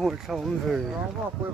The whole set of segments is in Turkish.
come il ma poi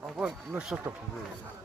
ma poi non so così.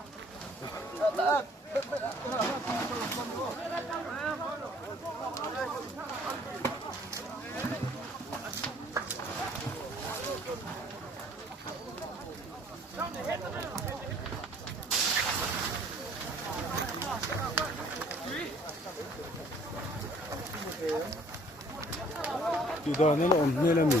Düdanın omnelemi.